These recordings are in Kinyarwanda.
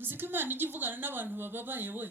muzika Imana ijya ivugana n'abantu bababaye we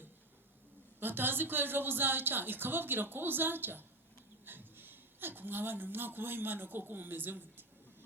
batazi ko ejo buzacya ikababwira ko buzacya. Ariko mwabana mwakubaha Imana koko mumeze mute?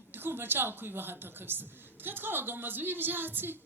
Ndikumva nshaka kwibahata kabisa. Twe twabaga mu mazu y'ibyatsi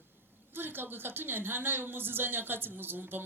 imvura ikagwa ikatunya nta nayo muziza nyakatsi muzumva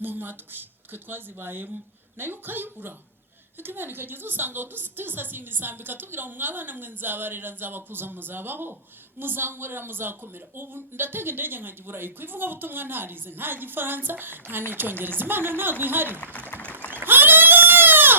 mu matwi. Twe twazibayemo nayo ukayibura. Ariko Imana ikageza usanga dusasiye imisambi ikatubwira ngo mwabana mwe nzabarera nzabakuza muzabaho muzankorera muzakomera. Ubu ndatega indege nkajya i Burayi kwivuga butumwa ntarize nta gifaransa nta n'icyongereza. Imana ntabwo ihari. Haleluya!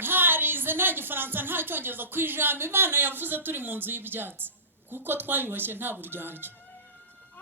Ntarize nta gifaransa nta cyongereza ku ijambo Imana yavuze turi mu nzu y'ibyatsi kuko twayubashye nta buryarya.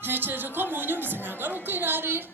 Ntekereje ko mu nyumvise ntabwo ari ukwirarira.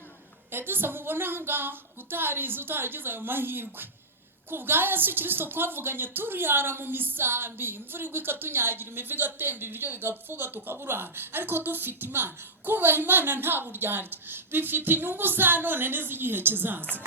Edisa mubona aha ngaha utarize utaragize ayo mahirwe ku bwa Yesu Kristo twavuganye turiyara mu misambi imvura igwa ikatunyagira imivu igatemba ibiryo bigapfuba tukaburara. Ariko dufite Imana, kubaha Imana nta buryarya bifite inyungu za none n'iz'igihe kizaza.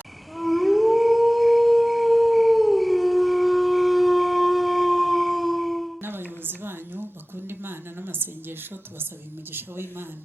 N'abayobozi banyu bakunda Imana n'amasengesho tubasaba umugisha w'Imana.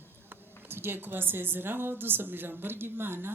Tugiye kubasezeraho dusoma ijambo ry'Imana.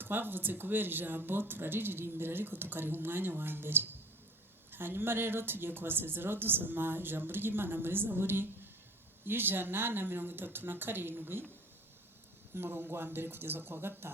Twavutse kubera ijambo turaririmbira ariko tukariha umwanya wa mbere. Hanyuma rero tugiye kubasezeraho dusoma ijambo ry'Imana muri Zaburi y'137 umurongo wa mbere kugeza ku wa 5.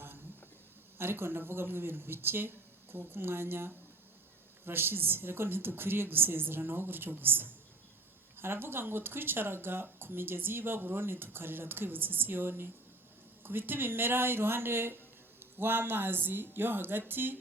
Ariko ndavugamo ibintu bike kuko umwanya urashize, ariko ntitukwiriye gusezeranaho gutyo gusa. Haravuga ngo twicaraga ku migezi y'i Babuloni tukarira twibutse Siyoni, ku biti bimera iruhande rw'amazi yo hagati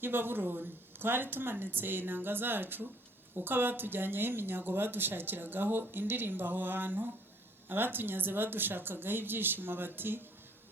y'i Babuloni. Twari tumanitse inanga zacu uko abatujyanyeho iminyago badushakiragaho indirimbo aho hantu, abatunyaze badushakagaho ibyishimo bati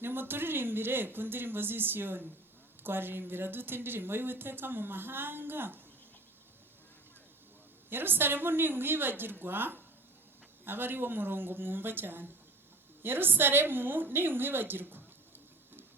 nimuturirimbire ku ndirimbo z'i Siyoni. Twaririmbira dute indirimbo y'Uwiteka mu mahanga? Yerusalemu ninkwibagirwa, aba ari wo murongo mwumva cyane. Yerusalemu ninkwibagirwa,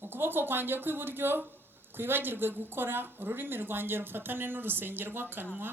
ukuboko kwanjye kw'iburyo kwibagirwe gukora, ururimi rwanjye rufatane n'urusenge rw'akanwa.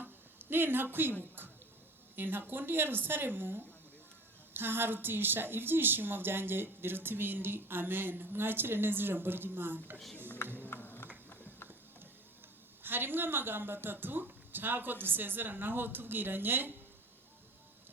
Nintakwibuka, nintakundi Yerusalemu, ntaharutisha ibyishimo byanjye biruta ibindi. Amen. Mwakire neza ijambo ry'Imana. Harimwe amagambo 3 nshaka dusezeranaho tubwiranye.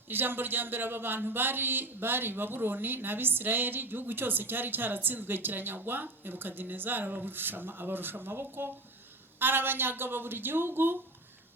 Ijambo rya mbere, aba bantu bari Babuloni n'Abisirayeli, igihugu cyose cyari cyaratsinzwe kiranyagwa. Nebukadinezari abarusha amaboko arabanyaga buri gihugu,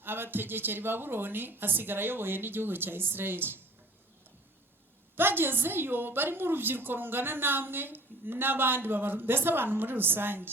abategekera Babuloni asigara ayoboye n'igihugu cya Isirayeli. Bagezeyo barimo urubyiruko rungana namwe n'abandi mbese abantu muri rusange.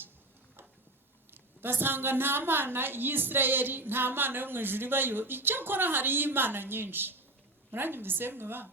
Basanga nta mana y'Isirayeli, nta mana yo mu ijuru ibayo. Icyakora hari y'Imana nyinshi. Muranyumvise mwe ba?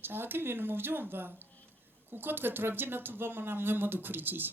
Nshaka ibintu mu byumva kuko twe turabyina tuvamo namwe mudukurikiye.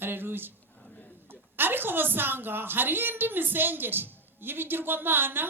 Haleluya. Ariko basanga hari indi misengeri y'ibigirwamana,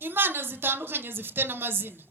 imana zitandukanye zifite n'amazina.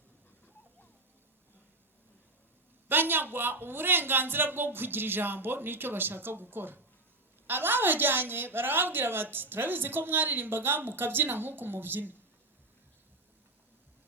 Banyagwa uburenganzira bwo kugira ijambo n'icyo bashaka gukora. Ababajyanye barababwira bati turabizi ko mwaririmbaga mukabyina nk'uko mubyina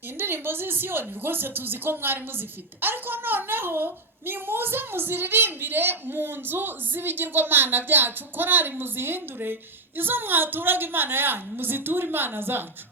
indirimbo z'i Siyoni, rwose tuzi ko mwari muzifite, ariko noneho nimuze muziririmbire mu nzu z'ibigirwamana byacu. Korari muzihindure, izo mwaturaga Imana yanyu muziture imana zacu.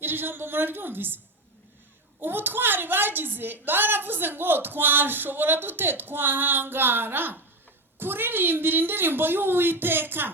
Iri jambo muraryumvise? Ubutwari bagize, baravuze ngo twashobora dute twahangara kuririmbira indirimbo y'Uwiteka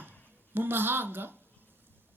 mu mahanga?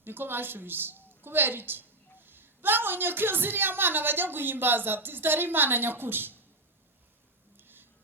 Niko bashubije. Kubera iki? Babonye ko iyo ziriya mana bajya guhimbaza zitari Imana nyakuri.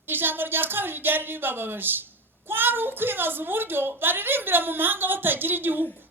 Ijambo rya kabiri ryari ribababaje, kwari ukwibaza uburyo baririmbira mu mahanga batagira igihugu.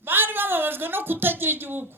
Bari bababajwe no kutagira igihugu.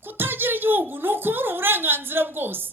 Kutagira igihugu ni ukubura uburenganzira bwose.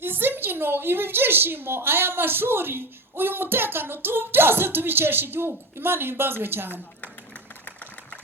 Izi mbyino, ibi byishimo, aya mashuri, uyu mutekano, byose tubikesha igihugu. Imana ihimbazwe cyane.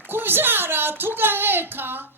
Kubyara tugaheka,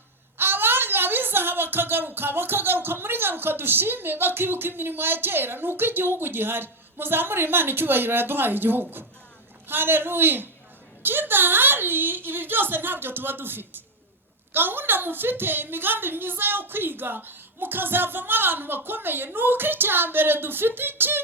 abizaha bakagaruka muri garuka dushime, bakibuka imirimo ya kera. Nuko igihugu gihari. Muzamure Imana icyubahiro yaduhaye igihugu. Haleluya. Kidahari ibi byose ntabyo tuba dufite. Gahunda mufite, imigambi myiza yo kwiga, mukazavamo abantu bakomeye. Nuko icyambere dufite iki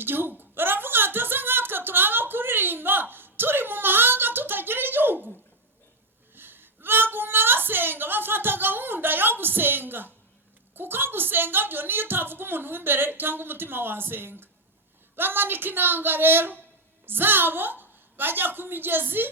igihugu. Baravuga ati ese nkatwe turaba kuririmba turi mu mahanga tutagira igihugu. Baguma basenga, bafata gahunda yo gusenga, kuko gusenga byo niyo utavuga umuntu w'imbere cyangwa umutima wasenga. Bamanika inanga rero zabo, bajya ku migezi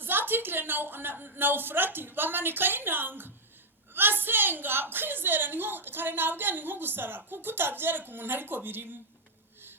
za Tigre na Ufurati, bamanika inanga basenga. Kwizera ni nko kare nabwiye ni nko gusara, kuko utabyereka umuntu ariko birimo.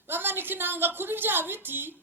Bamanika inanga kuri bya biti,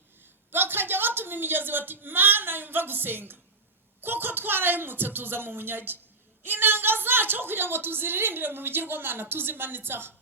bakajya batuma imigezi bati Mana yumva gusenga, kuko twarahemutse tuza mu munyage. Inanga zacu kugira ngo tuziririmbire mu bigirwamana tuzimanitse aha.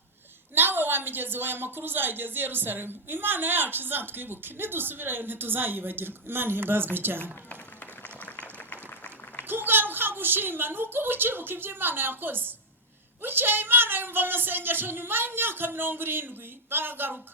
Nawe wa migezi waya makuru uzayigeze Yerusalemu. Imana yacu izatwibuke, nidusubirayo ntituzayibagirwa. Imana ihimbazwe cyane. Kugaruka gushima nuko ubukibuka ibyo Imana yakoze. Bukeye Imana yumva amasengesho nyuma y'imyaka 70 baragaruka.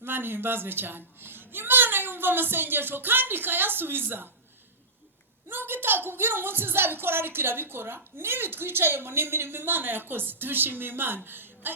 Imana ihimbazwe cyane. Imana yumva amasengesho kandi ikayasubiza. Nubwo itakubwira umunsi izabikora ariko irabikora. Nibi twicayemo ni imirimo Imana yakoze, tubishimiye Imana.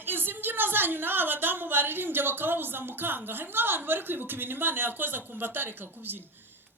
Izi mbyino zanyu na abadamu baririmbye bakababuza mukanga. Harimo abantu bari kwibuka ibintu Imana yakoze akumva atareka kubyina.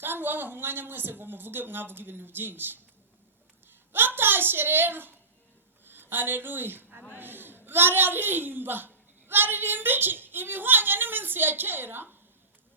Kandi wabaha umwanya mwese ngo muvuge, mwavuga ibintu byinshi. Batashye rero, haleluya, baririmba iki ibihwanye n'iminsi ya kera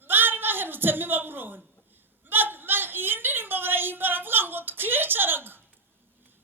bari baherutse mu Babuloni. Iyi ndirimbo barayimba, baravuga ngo twicaraga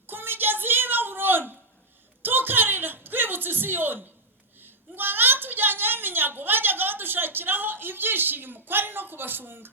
ku migezi y'i Babuloni tukarira twibutse Siyoni, ngo abatujyanyeho iminyago bajyaga badushakiraho ibyishimo ko ari no kubashunga.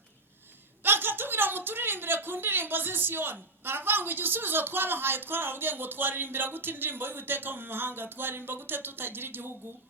Bakatubwira ngo turirimbire ku ndirimbo z'i Siyoni. Baravuga ngo igisubizo twabahaye twarabwiye ngo twaririmbira gute indirimbo y'Uwiteka mu mahanga, twaririmba gute tutagira igihugu.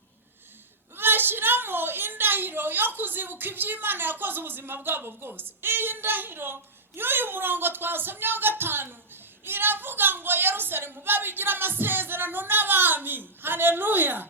Bashyiramo indahiro yo kuzibuka iby'Imana yakoze ubuzima bwabo bwose. Iyi ndahiro y'uyu murongo twasomye wa 5 iravuga ngo Yerusalemu babigira amasezerano n'abami. Haleluya.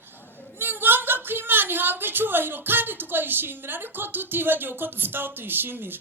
Ni ngombwa ko Imana ihabwa icyubahiro kandi tukayishimira, ariko tutibagiwe uko dufite aho tuyishimira.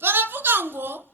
Baravuga ngo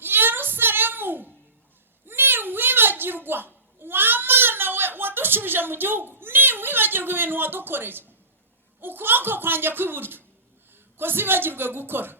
Yerusalemu ni wibagirwa wa Mana we wadushubije mu gihugu, ni wibagirwa ibintu wadukoreye. Ukuboko kwanjye kw'iburyo ko zibagirwe gukora,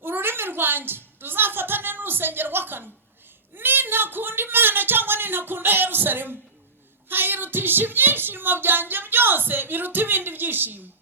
ururimi rwanjye ruzafatane n'urusengero rw'akanwa. Nintakunda Imana cyangwa nintakunda Yerusalemu, nkayirutisha ibyishimo byanjye byose biruta ibindi byishimo.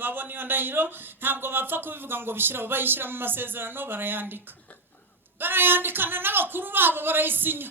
Babona iyo ndahiro ntabwo bapfa kubivuga ngo bishyiraho, bayishyira mu masezerano, barayandikana n'abakuru babo barayisinya.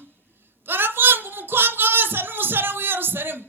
Baravuga ngo umukobwa wese n'umusore w'i Yerusalemu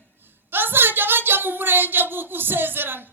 bazajya bajya mu murenge gusezerana,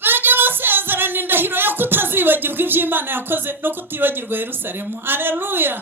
bajya basezerana indahiro yo kutazibagirwa iby'Imana yakoze no kutibagirwa Yerusalemu. Haleluya.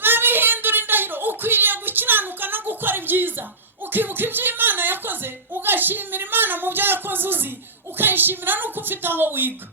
Babihindura indahiro. Ukwiriye gukiranuka no gukora ibyiza, ukibuka iby'Imana yakoze, ugashimira Imana mu byo yakoze uzi, ukayishimira nuko ufite aho wiga.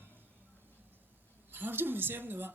Ntabyumvise mwe ba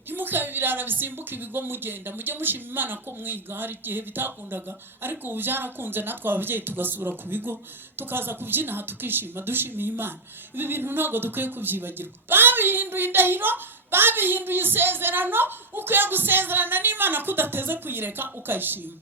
ntimukabe ibirara bisimbuka ibigo mugenda, mujye mushima Imana ko mwiga. Hari igihe bitakundaga ariko ubu byarakunze, natwe ababyeyi tugasura ku bigo tukaza kubyina aha tukishima dushimiye Imana. Ibi bintu ntabwo dukwiye kubyibagirwa. Babihinduye indahiro, babihinduye isezerano. Ukwiye gusezerana n'Imana kudateze kuyireka ukayishima.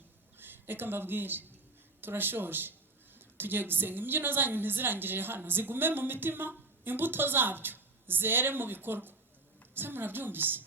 Reka mbabwire, turashoje, tugiye gusenga. Imbyino zanyu ntizirangirire hano, zigume mu mitima, imbuto zabyo zere mu bikorwa. Se murabyumvise?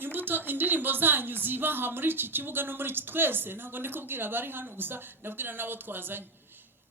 Imbuto indirimbo zanyu zibaha muri iki kibuga no muri iki twese. Ntabwo ndi kubwira abari hano gusa, ndabwira nabo twazanye,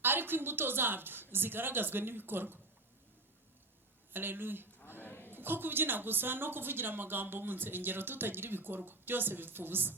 ariko imbuto zabyo zigaragazwe n'ibikorwa. Haleluya. Kuko kubyina gusa no kuvugira amagambo mu nsengero tutagira ibikorwa byose bipfubuza.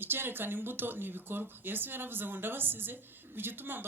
Icyerekana imbuto ni ibikorwa. Yesu yaravuze ngo ndabasize bigituma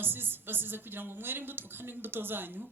basize kugira ngo mwere imbuto kandi imbuto zanyu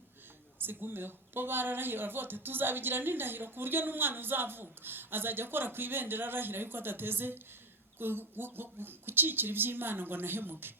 zigumeho. Bo bararahiye baravuga ati tuzabigira n'indahiro ku buryo n'umwana uzavuka azajya akora ku ibendera arahira yuko adateze gukikira iby'Imana ngo anahemuke.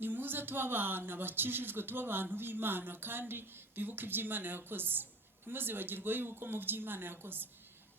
Ni muze tuba abana bakijijwe, tuba abantu b'Imana kandi bibuka iby'Imana yakoze. Ntimuzibagirwe yuko mu by'Imana yakoze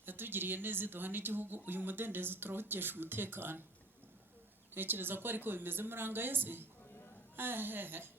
yatugiriye neza, iduha n'igihugu. Uyu mudendezo turawukesha umutekano. Ntekereza ko ariko bimeze murangaye se.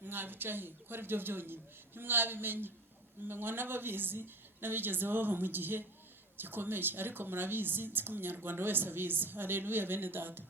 Mwabica he ko ari byo byonyine? Ntimwabimenye, mumenywa n'ababizi n'abigeze baba mu gihe gikomeye, ariko murabizi, nzi ko umunyarwanda wese abizi. Haleluya bene data.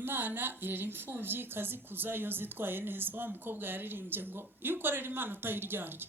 Imana irera imfubyi ikazikuza iyo zitwaye neza. Wa mukobwa yaririmbye ngo iyo ukorera Imana utayiryarya,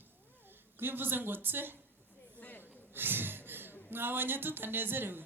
bivuze ngo tse mwabonye tutanezerewe,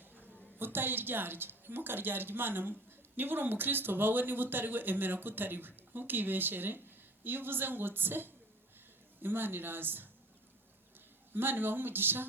utayiryarya. Ntimukaryarya Imana. Niba uri umukristo bawe, niba utari we emera ko utari we, ntukibeshere. Iyo uvuze ngo tse Imana iraza. Imana ibaha umugisha.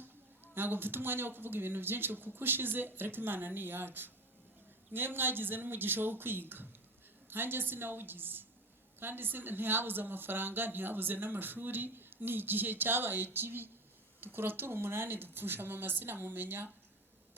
Ntabwo mfite umwanya wo kuvuga ibintu byinshi kuko ushize, ariko Imana ni iyacu. Mwe mwagize n'umugisha wo kwiga, nkanjye sinawugize, kandi ntihabuze amafaranga, ntihabuze n'amashuri. Ni igihe cyabaye kibi, dukora turi 8 dupfusha mama sinamumenya,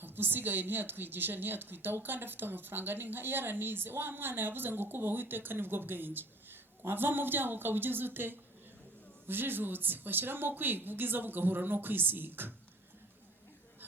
papa usigaye ntiyatwigisha ntiyatwitaho, kandi afite amafaranga ni nka yaranize. Wa mwana yavuze ngo kuba Uwiteka nibwo bwenge. Wava mu byago ukabugize ute? Ujijutse. Washyiramo kwiga, ubwiza bugahura no kwisiga.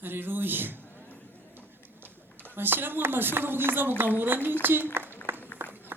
Haleluya. Bashyiramo amashuri, ubwiza bugahura n'iki?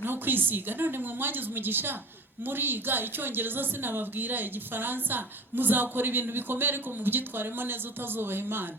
No kwisiga. None mwe mwagize umugisha muriga Icyongereza sinababwira, Igifaransa, muzakora ibintu bikomeye, ariko mubyitwaremo neza utazubaha Imana.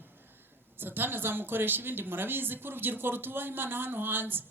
Satani azamukoresha ibindi. Murabizi ko urubyiruko rutubaha Imana hano hanze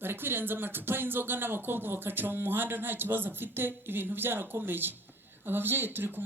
bari kwirenza amacupa y'inzoga, n'abakobwa bakaca mu muhanda nta kibazo afite, ibintu byarakomeye. Ababyeyi turi ku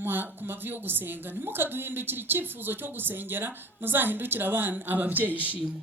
mavi yo gusenga. Ntimukaduhindukira icyifuzo cyo gusengera, muzahindukira abana ababyeyi ishimwe,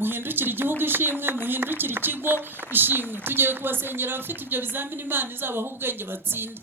muhindukira igihugu ishimwe, muhindukira ikigo ishimwe. Tugiye kubasengera abafite ibyo bizamini, Imana izabaha ubwenge batsinde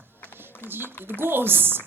rwose.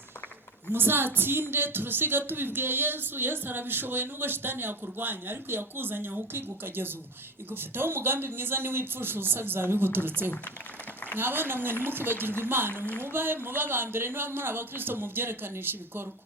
Muzatsinde, turusiga tubibwiye Yesu. Yesu arabishoboye, nubwo shitani yakurwanya, ariko yakuzanye aho ukiga ukageza ubu. Igufiteho umugambi mwiza, niwipfusha ubusa bizabiguturutseho. Mwabana mwe ntimukibagirwe Imana, mwubahe, muba abambere. Niba muri abakristo mubyerekanisha ibikorwa.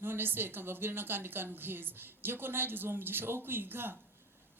None se reka mbabwire n'akandi kantu keza. Ngiye ko nagize uwo mugisha wo kwiga,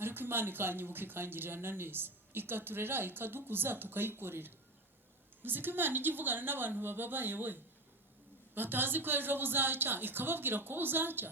ariko Imana ikanyibuka ikangirana neza, ikaturera ikadukuza tukayikorera. Muzika Imana ijya ivugana n'abantu bababaye we, batazi ko ejo buzacya, ikababwira ko buzacya.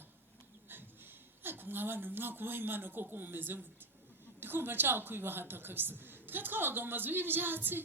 Ariko mwabana mwakubaha Imana koko mumeze mute? Ndikumva nshaka kwibahata kabisa. Twe twabaga mu mazu y'ibyatsi,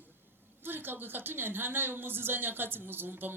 imvura ikagwa ikatunya, nta nayo muziza nyakatsi muzumva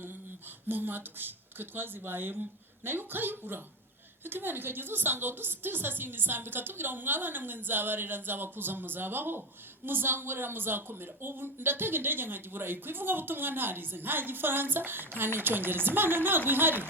mu matwi. Twe twazibayemo nayo ukayibura. Ariko Imana ikageza usanga dusasiye imisambi ikatubwira ngo mwabana mwe nzabarera, nzabakuza, muzabaho, muzankorera, muzakomera. Ubu ndatega indege nkajya i Burayi kwivuga butumwa ntarize, nta Gifaransa nta n'Icyongereza. Imana ntabwo ihari.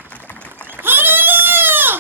Haleluya!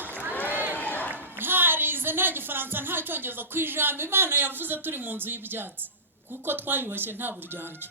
Ntarize, nta Gifaransa nta Cyongereza. Ku ijambo Imana yavuze turi mu nzu y'ibyatsi, kuko twayubashye nta buryarya.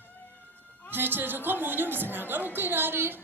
Ntekereje ko mu nyumvise ntabwo ari ukwirarira.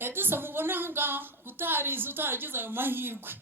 Edisa mubona ngaha utarize, utaragize ayo mahirwe.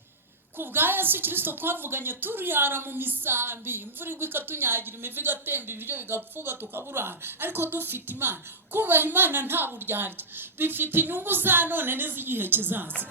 Ku bwa Yesu Kristo twavuganye turiyara mu misambi, imvura igwa ikatunyagira, imivu igatemba, ibiryo bigapfuba tukaburara, ariko dufite Imana. Kubaha Imana nta buryarya, bifite inyungu za none n'iz'igihe kizaza.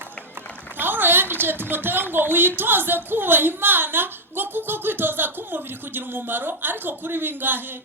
Pawulo yandikiye Timoteyo ngo witoze kubaha Imana, ngo kuko kwitoza k'umubiri kugira umumaro, ariko kuri bingahe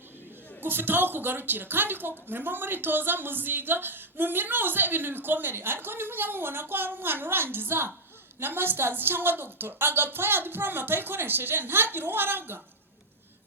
gufite aho kugarukira. Kandi koko murimo muritoza, muziga, mu minuze ibintu bikomere, ariko nimujya mubona ko hari umwana urangiza na masters cyangwa doctor agapfa ya diploma atayikoresheje, ntagire uwo araga.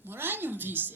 Muranyumvise?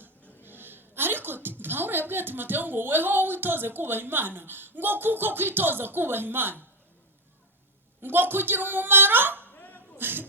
Ariko Pawulo yabwiye Timoteyo ngo weho witoze kubaha Imana, ngo kuko kwitoza kubaha Imana ngo kugira umumaro.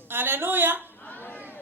Haleluya!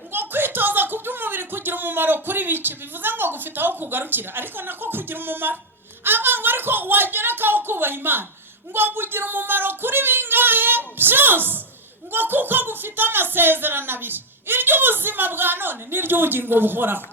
Ngo kwitoza ku by'umubiri kugira umumaro kuri biki, bivuze ngo gufite aho kugarukira, ariko nako kugira umumaro. Abango ariko wagerekaho kubaha Imana ngo kugira umumaro kuri bingahe byose, ngo kuko gufite amasezerano abiri, iry'ubuzima bwa none n'iry'ubugingo buhoraho.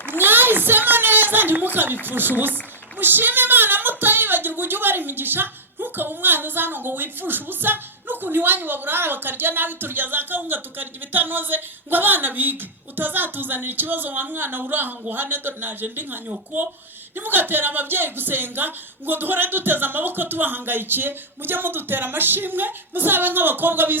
Mwahisemo neza, ntimukabipfusha ubusa. Mushime Imana mutayibagirwa, ujye ubara imigisha. Ntukaba umwana uzano ngo wipfushe ubusa, n'ukuntu iwanyu baburara bakarya nabi, turya za kawunga tukarya ibitanoze ngo abana bige. Utazatuzanira ikibazo wa mwana uraha ngo hane dore naje ndi nka nyoko. Nimugatera ababyeyi gusenga ngo duhore duteze amaboko tubahangayikiye. Mujye mudutera amashimwe, muzabe nk'abakobwa b'i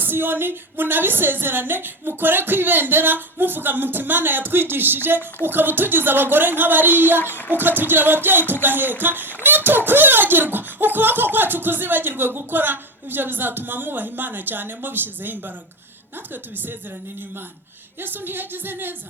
Siyoni, munabisezerane, mukore kwibendera, muvuga muti Imana yatwigishije, ukaba utugize abagore nk'abariya, ukatugira ababyeyi tugaheka. Nitukwibagirwa, ukuboko kwacu kuzibagirwe gukora ibyo, bizatuma mwubaha Imana cyane mubishyizeho imbaraga. Natwe tubisezerane n'Imana. Yesu ntiyagize neza?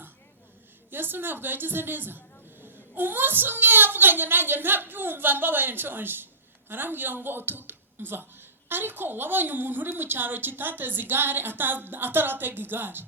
Yesu ntabwo yagize neza? Umunsi umwe yavuganye nanjye ntabyumva, mbabaye nshonje, arambwira ngo mva, ariko wabonye umuntu uri mu cyaro kitateze igare, ataratega igare?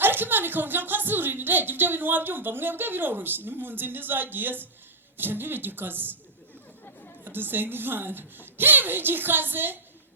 ariko Imana ikamubwira ko azurira indege. Ibyo bintu wabyumva mwebwe biroroshye, ni mu nzi ntizagiye se, ibyo ntibigikaze. Dusenga Imana ntibigikaze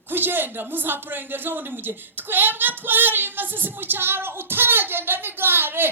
kugenda, muzapurenge ejo bundi mugihe. Twebwe twari Masisi mu cyaro utaragenda n'igare,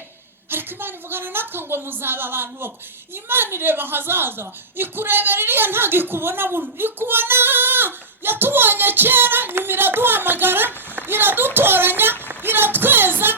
ariko Imana ivugana natwe ngo muzaba abantu bako. Imana ireba hazaza, ikurebera iriya ntabwo ikubona buno, ikubona yatubonye kera, nyuma iraduhamagara, iradutoranya, iratweza,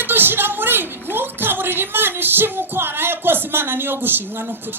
idushyira muri ibi. Ntukaburire Imana ishimwe uko waraye kose. Imana niyo gushimwa n'ukuri,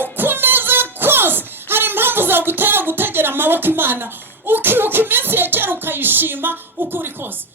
uko umeze kose. Hari impamvu zagutera gutegera amaboko Imana, ukibuka iminsi ya kera ukayishima uko uri kose.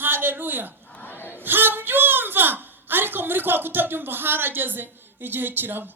Haleluya. Ntabyumva, ariko muri kwa kutabyumva harageze igihe kiraba.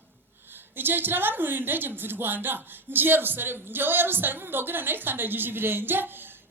Igihe kiraba nuri indege mvi Rwanda ngiye Yerusalemu. Ngewe Yerusalemu mbabwira nayikandagije ibirenge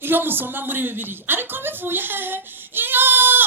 iyo musoma muri Bibiliya. Ariko bivuye hehe? Iyo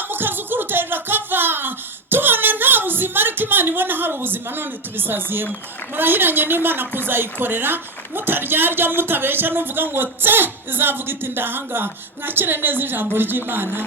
mukazi ukuruterera kava tubona nta buzima, ariko Imana ibona hari ubuzima, none tubisaziyemo. Murahiranye n'Imana kuzayikorera mutaryarya mutabeshya nuvuga ngo tse izavuga iti ndahangaha. Mwakire neza ijambo ry'Imana.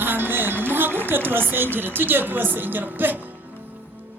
Amen. Muhaguruke tubasengere, tugiye kubasengera pe.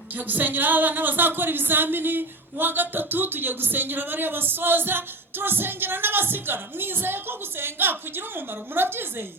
Tugiye gusengera abana bazakora ibizamini wa gatatu, tugiye gusengera bari basoza, turasengera n'abasigara. Mwizeye ko gusenga kugira umumaro? Murabyizeye?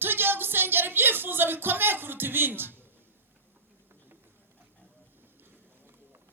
Tugiye gusengera ibyifuzo bikomeye kuruta ibindi.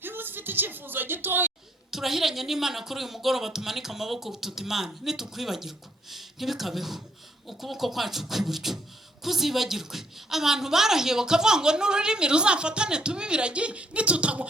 Niba ufite icyifuzo gito, turahiranye n'Imana kuri uyu mugoroba, tumanika amaboko tuti Imana nitukwibagirwa ntibikabeho, ukuboko kwacu kw'iburyo kuzibagirwe. Abantu barahiye bakavuga ngo n'ururimi ruzafatane tubibiragi, nitutagwa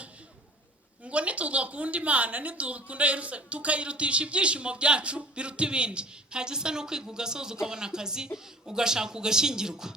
ngo nitugakunda Imana, nidukunda Yerusalemu tukayirutisha ibyishimo byacu biruta ibindi. Nta gisa no kwiga ugasoza ukabona akazi, ugashaka ugashyingirwa.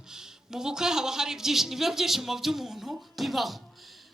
Mu bukwe haba hari ibyishimo, ibyo byishimo by'umuntu bibaho,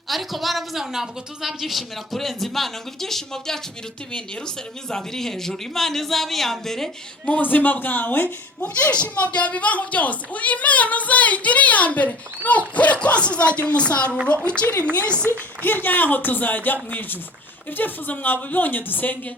ariko baravuze ngo ntabwo tuzabyishimira kurenza Imana, ngo ibyishimo byacu biruta ibindi. Yerusalemu izaba iri hejuru, Imana izaba iya mbere mu buzima bwawe, mu byishimo byawe bibaho byose. Imana uzayigira iya mbere, ni ukuri kose uzagira umusaruro ukiri mu isi, hirya yaho tuzajya mu ijuru. Ibyifuzo mwabibonye, dusenge.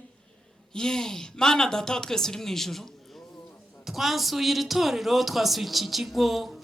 Mana Data wa twese uri mu ijuru, twasuye iri torero, twasuye iki kigo,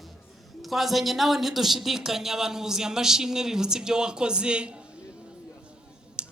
twazanye nawe ntidushidikanya. Abantu buzuye amashimwe bibutse ibyo wakoze,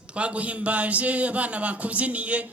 twaguhimbaje, abana bakubyiniye,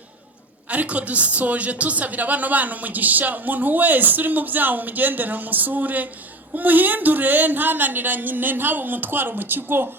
ariko dusoje tusabira bano umugisha. Umuntu wese uri mu byaha umugendera umusure, umuhindure, ntananiranye, ntabe umutwaro mu kigo.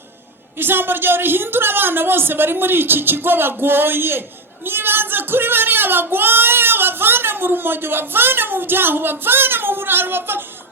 Ijambo ryawe rihindura abana bose bari muri iki kigo bagoye. Nibanze kuri bariya bagoye, bavane mu rumogi, bavane mu byaha, bavane mu buraro,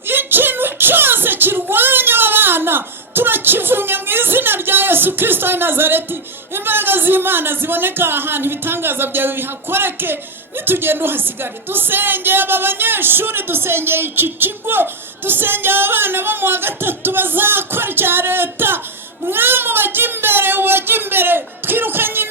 ikintu cyose kirwanya abana turakivunye mu izina rya Yesu Kristo wa Nazareti. Imbaraga z'Imana ziboneka ahantu, ibitangaza byawe bihakoreke, nitugenda uhasigare. Dusengeye aba banyeshuri, dusengeye iki kigo, dusengeye abana bo mu wa gatatu bazakora icya leta. Mwami ubajya imbere, ubajya imbere. Twirukanye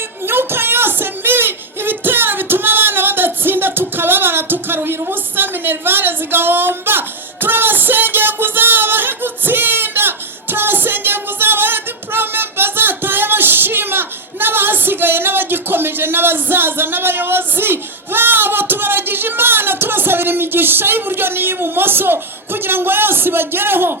imyuka yose mibi, ibitero bituma abana badatsinda, tukababara, tukaruhira ubusa, minervare zigahomba. Turabasengeye ngo uzabahe gutsinda, turabasengeye ngo uzabahe diplome, bazatahe bashima, n'abahasigaye n'abagikomeje n'abazaza n'abayobozi babo tubaragije Imana, tubasabira imigisha y'iburyo n'iy'ibumoso kugira ngo yose ibagereho.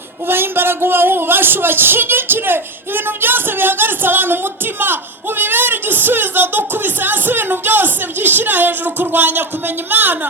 Ubahe imbaraga, ubahe ububasha, ubashyigikire. Ibintu byose bihagaritse abantu umutima ubibere igisubizo. Dukubise hasi ibintu byose byishyira hejuru kurwanya kumenya Imana,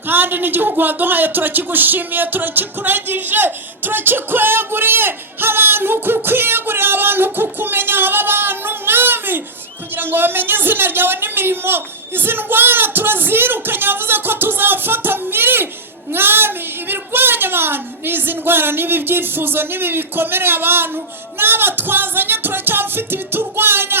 kandi n'igihugu waduhaye turakigushimiye, turakikuragije, turakikweguriye. Abantu kukwiyegurira, abantu kukumenya, aba bantu Mwami, kugira ngo bamenye izina ryawe n'imirimo. Izi ndwara turazirukanye, yavuze ko tuzafata miri Mwami ibirwanya abantu, n'izi ndwara n'ibi byifuzo n'ibi bikomereye abantu, n'aba twazanye turacyafite ibiturwanya.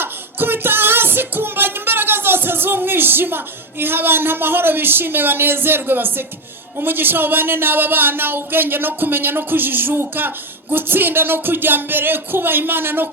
Kubita hasi, kumbanya imbaraga zose z'umwijima. Iha abantu amahoro, bishime, banezerwe, baseke. Umugisha wabane n'aba bana, ubwenge no kumenya no kujijuka, gutsinda no kujya mbere, kubaha Imana no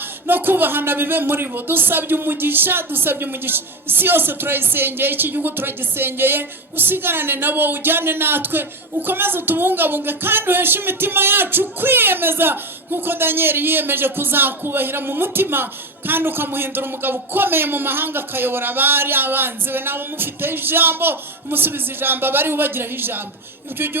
kubahana bibe muri bo. Dusabye umugisha, dusabye umugisha. Isi yose turayisengeye, iki gihugu turagisengeye. Usigarane nabo, ujyane natwe, ukomeze utubungabunge, kandi uheshe imitima yacu kwiyemeza nkuko Daniel yiyemeje kuzakubahira mu mutima, kandi ukamuhindura umugabo ukomeye mu mahanga, akayobora abari abanzi we. Nabo mufite ijambo, umusubiza ijambo, abari ubagira kutugezaho ijambo. Ibyo ujye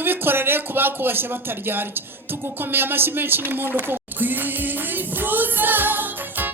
ubikora rero ku bakubashye bataryarya. Tugukomeye amashyi menshi n'impundu twifuza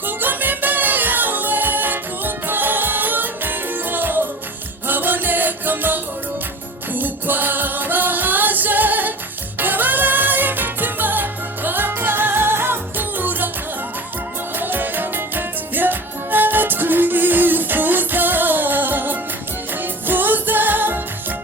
kuguma imbere yawe kuko niho haboneka amahoro kuko abahaje bababaye imitima bakakura twifuza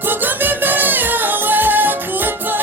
kuguma imbere yawe kuko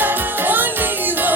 niho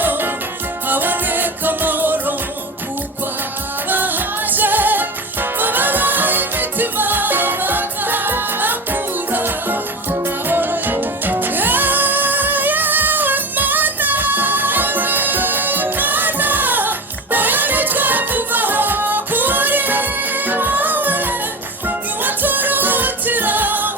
haboneka amahoro kuko abahaje bababaye imitima bakakura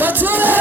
What's